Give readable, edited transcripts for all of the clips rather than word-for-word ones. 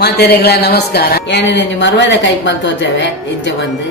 ಮಾತೆರೆಗಳ ನಮಸ್ಕಾರ. ಏನೇನು ಮರುವಾದ ಕೈಪ್ ಬಂತ ಹೋಚವೆ ಇಜ್ಜ ಬಂದು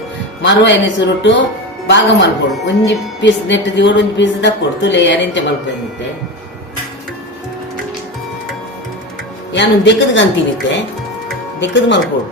ಮರುವಾಯಿನ ಸುರುಟು ಭಾಗ ಮಲ್ಕೊಡು ಒಂಜಿ ಪೀಸ್ ನೆಟ್ಟು ದಿಗೋಡು ಒಂಜಿ ಪೀಸ್ ದಕ್ಕೊಡು ತುಲೆ ಯಾನೆಂಚ ಮಲ್ಪಂದಿತ್ತೆ ಯಾನು ದೆಕ್ಕದ ಗಂತಿನಿತ್ತೆ ದೆಕ್ಕದ ಮಲ್ಕೊಡು.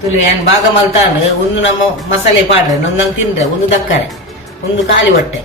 ತುಳು ಏನ್ ಭಾಗ ಮಲ್ತಾಂಡು ಒಂದು ನಮ್ಮ ಮಸಾಲೆ ಪಾಡ್ರೆ ನೊಂದಂಗೆ ತಿಂದ್ರೆ ಒಂದು ದಕ್ಕರೆ ಒಂದು ಖಾಲಿ ಹೊಟ್ಟೆ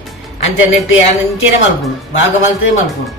ಅಂಚ ನೆಟ್ಟು ಯಾನು ಇಂಚೆನೆ ಮಲ್ಪುನು ಭಾಗ ಮಲ್ತದೆ ಮಲ್ಪುನು.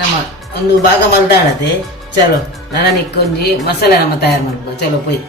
ನಮ್ಮ ಒಂದು ಭಾಗ ಮಲ್ತಾಡತೆ ಚಲೋ ನನ್ನ ನಿಕ್ಕೊಂಜಿ ಮಸಾಲೆ ನಮ್ಮ ತಯಾರು ಮಲ್ಪು ಚಲೋ ಪೊಯ್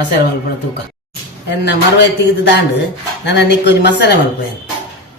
ಮಸಾಲೆ ಮಲ್ಪುನ ತೂಕ ಎನ್ನ ಮರವ ತೆಗೆದು ದಾಂಡು ನನ್ನ ನಿಕ್ಕೊಂಜಿ ಮಸಾಲೆ ಮಲ್ಪು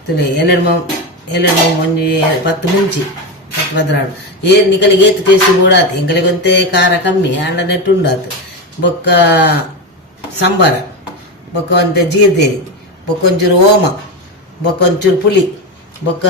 ತುಳು ಎಲ್ಲೆಡು ಒಂಜಿ 10 ಮುಂಚಿ 10 ಬದ್ರಾಡು ಏನ್ ನಿಕಲಿಗೆ ಏತು ಟೇಸ್ಟ್ ಕೂಡಾತು ಎಂಕಲಿಗೊಂತೆ ಖಾರ ಕಮ್ಮಿ ಅಂಡ ನೆಟ್ಟು ಉಂಡಾತು ಬೊಕ್ಕ ಸಾಂಬಾರ ಬೊಕ್ಕ ಒಂತೆ ಜೀರ್ದೇರಿ ಬೊಕ್ಕ ಒಂಚೂರು ಓಮ ಬೊಕ್ಕ ಒಂಚೂರು ಪುಳಿ ಬೊಕ್ಕ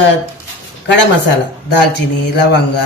ಕಡ ಮಸಾಲ ದಾಲ್ಚಿನಿ ಲವಂಗ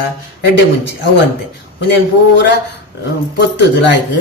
ಎಡ್ಡೆ ಮುಂಚಿ ಅವಂತೆ ಒಂದೇನು ಪೂರ ಪೊತ್ತುದು ಲಾಯ್ಕ್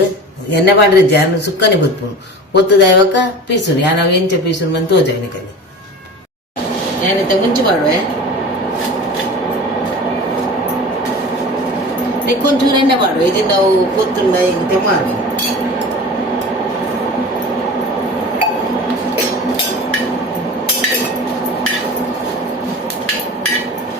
ಎಣ್ಣೆ ಪಾಡ್ರಿದ್ದೆ ಅನ್ನ ಸುಕ್ಕನೆ ಬೊತ್ಪುನು ಒತ್ತುದ ಇವಾಗ ಪೀಸುನು ಯಾನ ಎಂಚ ಪೀಸುನು ಬಂದು ತೋಜ ನಿಕಲಿ ಏನೈತೆ ಮುಂಚೆ ಮಾಡುವೆ కొంచెం ఎన్న పాడు ఇది ನಾವು పొత్తుండ ఇంతే ಮಾಡಿ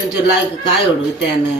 ಒಂಚೂರು ಲಾಯ್ಕ್ ಕಾಯಿ ಹೊಡು ತೇನು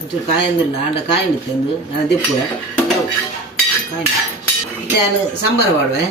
ಒಂಚೂರು ಕಾಯಿ ಅಂದಿಲ್ಲ ಅಂಡ ಕಾಯಿ ತಂದು ನಾನು ದಿಪ್ಪು ಕಾಯಿ ತೇನು ಸಾಂಬಾರು ಮಾಡುವೆ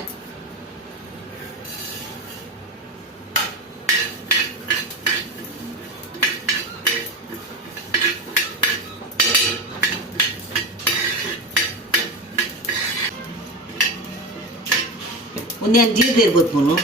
ಒಂದೇನು ಜೀರಿಗೆ ಇರ್ಬೋದು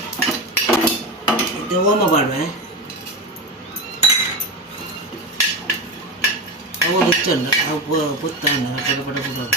ಇದು ಓಮ ಮಾಡುವೆ ಅವು ಬಿಚ್ಚಲ್ಲ ಅವು ಪುತ್ತಣ್ಣ ಪಟ ಪಟ ಪಟ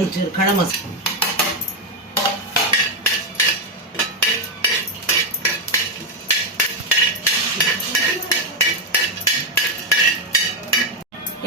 ಒಂಚೂರು ಕಡ ಮಸಾಲೆ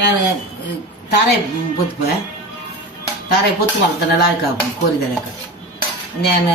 ಯಾನು ತಾರೆ ಪುತ್ಪೆ ತಾರೆ ಪುತ್ತು ಮಾಡ್ತಾನೆ ಲಾಯ್ಕ ಕೋರಿದ ಲೆಕ್ಕ ನಾನು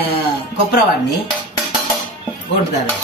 ಕೊಪ್ಪರ ವಾಡ್ನಿ ಕೊಡ್ತಾರೆ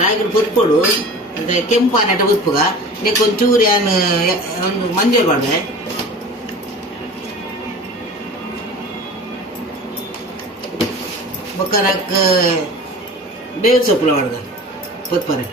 ರಾಗಿ ಪುತ್ಪೊಡು ಅಂದರೆ ಕೆಂಪು ಆನೆಟ ಉಪ್ಪುಗ ನೆಕ್ಕೊಂಚೂರು ಏನು ಒಂದು ಮಂಜೂರು ಮಾಡಿದೆ ಬೊಕ್ಕರಕ್ಕ ಬೇವು ಸೊಪ್ಪುಲ ಮಾಡ್ದ ಪುತ್ಪರೆ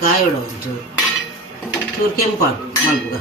ಕಾಯಿ ಹೊಡ ಒಂಚೂರು ಚೂರು ಕೆಂಪಾಡು ಮಲ್ಪುಗ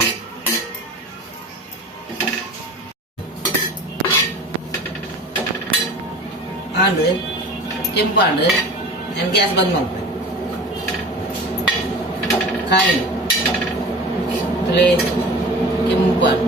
ಆಂಡು ಕೆಂಪಾಂಡು ನಾನು ಗ್ಯಾಸ್ ಬಂದ್ ಮಲ್ಪೆ ಕಾಯಿ ತುಲೆ ಕೆಂಪಾಡು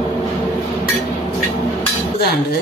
ಉದಾಂಡು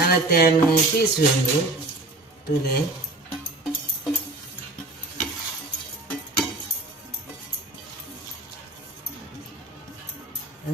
ನನತ್ತೇನು ಪೀಸ್ ವೇಂಡು ತುಲೆ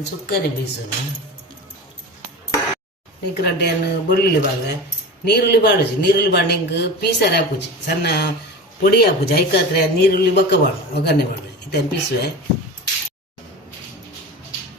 ಸುಕ್ಕನೆ ಬೀಸೋನು ನೀಕ್ರಡ್ಡೆಯನ್ನು ಬೆಳ್ಳುಳ್ಳಿ ಬಾಗ ನೀರುಳ್ಳಿ ಬಾಡುಜಿ ನೀರುಳ್ಳಿ ಬಾಂಡು ಹೆಂಗೆ ಪೀಸರ್ ಹಾಕುಜಿ ಸಣ್ಣ ಪುಡಿ ಹಾಕುಜಿ ಐಕಾತ್ರೆ ನೀರುಳ್ಳಿ ಬಕ್ಕ ಬಾಡು ಒಗ್ಗರಣೆ ಬಾಡು ಇದನ್ನು ಪೀಸುವೆ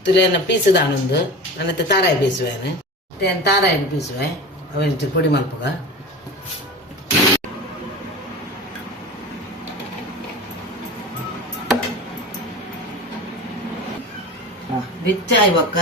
ತುಲೆನ ಪೀಸ್ ದಾಣೊಂದು ನನ್ನ ತಾರಾಯಿ ಬೀಸುವೇನು ತಾರಾಯಿ ಬೀಸುವೆ ಅವನಿಟ್ಟು ಪುಡಿ ಮಲ್ಪುಗ ಬೆಚ್ಚಾಯಿ ಬೊಕ್ಕ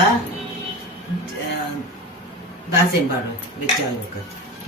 ದಾಸೆ ಪಾಡು ಬೆಚ್ಚಾಯಿ ಬೊಕ್ಕ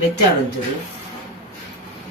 ಬೆಚ್ಚಾಡು ಒಂಚೂರು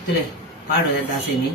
ತುಲೆ ಪಾಡು ದಾಸೆನಿ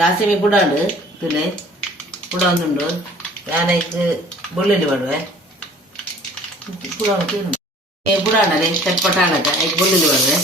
ದಾಸೆಮಿ ಪುಡಾಂಡು ತುಲೆ ಪುಡ ಒಂದುಂಡು ಯಾನೈಕ್ ಬೊಳ್ಳುಳ್ಳಿ ಪಾಡುವೆ ಪುಡಾಂಡಲೆ ಚಟ್ಪಟಾಣಕ ಐಕ್ ಬೊಳ್ಳುಳ್ಳಿ ಪಾಡುವೆ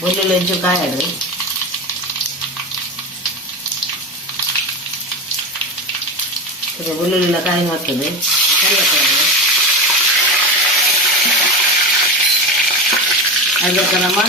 ಬೊಳ್ಳುಳ್ಳಿ ಒಂಚೂರು ಕಾಯಾಡು ಬೊಳ್ಳುಳ್ಳಿ ಕಾಯಿ ಮಾಡ್ತದೆ ಅದಕ್ಕೆ ನಮ್ಮ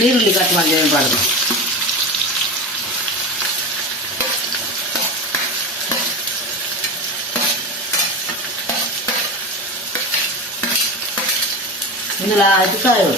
ನೀರುಳ್ಳಿ ಕಟ್ ಮಾಡಿ ಪಾಡುದು ఇందులో అరటికాయలు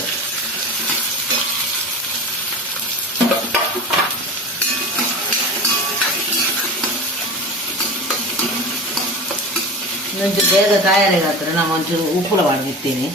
కొంచెం ಬೇಗ ಕಾಯರೆ ಹತ್ರ ನಾವು ಒಂಚೂರು ಉಪ್ಪುಲ ಮಾಡಿರ್ತೀನಿ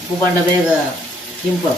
ಉಪ್ಪು ಬಂಡ ಬೇಗ ಕೆಂಪು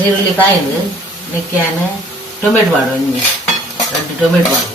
ನೀರುಳ್ಳಿ ಕಾಯಿದು ಮೆಕ್ಕ್ಯಾನು ಟೊಮೆಟೊ ಮಾಡು ಒಂಜಿ 2 ಟೊಮೆಟೊ ಮಾಡು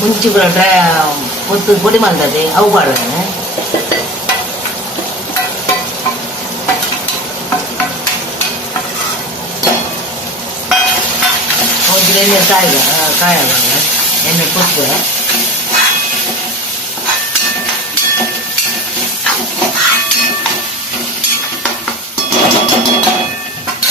ಮುಂಚೆ ಕೂಡ ಹೊತ್ತು ಪುಡಿ ಮಾಡ್ತದೆ ಅವು ಬಾಳೆ ಒಂದು ಎಣ್ಣೆ ಕಾಯಲ್ಲ ಎಣ್ಣೆ ಕೊಟ್ಟು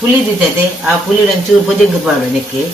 ಪುಳಿ ದಿತ್ತೈತೆ ಆ ಪುಳಿ ಒಂಚೂರು ಪೊಜೆಂಗ್ ಬಾಡು ನೆಕ್ಕಿ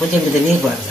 ಪೊಜೆಂಗದ ನೀರು ಬಾಡ್ದ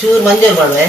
ಚೂರು ಮಂಜೂರು ಮಾಡುವೆ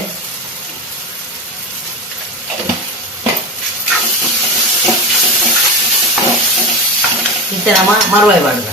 ಇತ್ತೆ ನಮ್ಮ ಮರವಾಯಿ ಬಾಡುದ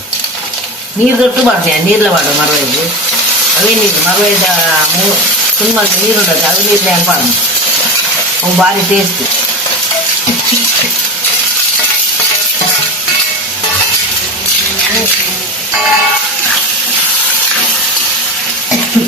ನೀರು ದೊಟ್ಟು ಮಾಡ್ತೀನಿ ನೀರ್ಲ ಬಾಡು ಮರವಾಯಿದು ಅವೇ ನೀರು ಮರವಾಯಿದ ತುಂಬ ನೀರು ಉಂಟು ಅದು ನೀರು ನೆನಪಾಡು ಅವು ಭಾರಿ ಟೇಸ್ಟ್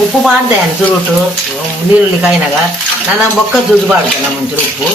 ಉಪ್ಪು ಮಾಡ್ದೆ ಚುರುಟು ನೀರುಳ್ಳಿ ಕಾಯಿನಾಗ ನಾನು ಬೊಕ್ಕ ಜೂಜು ಮಾಡ್ದೆ ನಮ್ಮ ಒಂಚೂರು ಉಪ್ಪು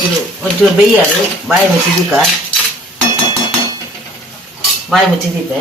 ಚೂರು ಒಂಚೂರು ಬೇಯ್ಯಾಡು ಬಾಯಿ ಮುಚ್ಚಿದಿಕ್ಕ ಬಾಯಿ ಮುಚ್ಚಿದಿತ್ತೆ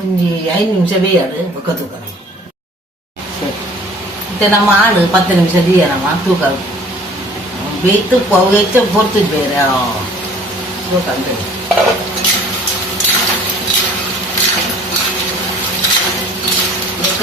ಒಂಜಿ 5 ನಿಮಿಷ ಬೇಯ್ಯಾಡು ಬೊಕ್ಕ ತೂಕ ಮತ್ತೆ ನಮ್ಮ ಆಡು 10 ನಿಮಿಷ ದೀಯ ನಮ್ಮ ತೂಕ ಬೇಯ್ತು ಹೆಚ್ಚು ಬರ್ತದೆ ಬೇರೆ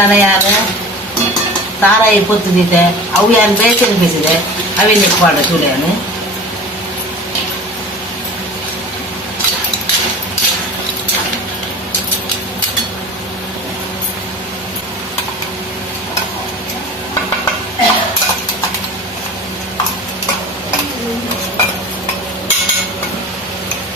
ನಾನು ಯಾರು ತಾರಾಯಿ ಪೊತ್ತಿದ್ದೆ ಅವು ಯಾರು ಬೇಸನ್ ಬೇಸಿದೆ ಅವೇ ನೆಕ್ಪಾಡ ಚೂಳಿಯಾನು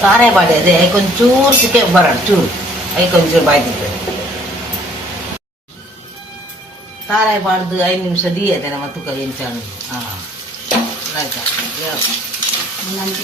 ತಾರಾಯಿ ಬಾಡಿ ಅದೇ ಐಕೊಂಚೂರು ಸಿಕ್ಕೆ ಬರೋಣ ಚೂರು ಐಕೊಂಚೂರು ಬಾಯ್ತಿದ್ದೆ ತಾರಾಯಿ ಬಾಡ್ದು 5 ನಿಮಿಷ ದೀಯದೆ ನಮ್ಮ ತುಕ ಎಂಚಾಣು ಹಾಂ ಆಯ್ತಾ ನಾನು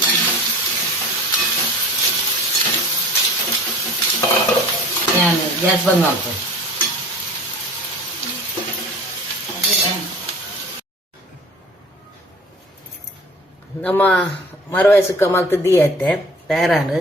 ಗ್ಯಾಸ್ ಬಂದ್ ಮಾಡ್ತೇನೆ. ನಮ್ಮ ಮರವಾಯ ಸುಕ್ಕ ಮಲ್ತದ್ದು ಐತೆ ತಯಾರಾಂಡು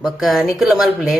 ಬೊಕ್ಕ ನಿಕುಲ ಮಲ್ಪಲೆ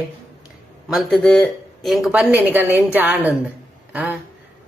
ಮಲ್ತದು ಎಂಕ್ ಪನ್ನೆ ನಿಕಲ್ನ ಎಂಚ ಆಂಡ್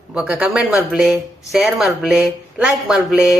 ಬೊಕ್ಕ ಕಮೆಂಟ್ ಮಲ್ಪಲೆ, ಶೇರ್ ಮಲ್ಪಲೆ, ಲೈಕ್ ಮಲ್ಪಲೆ.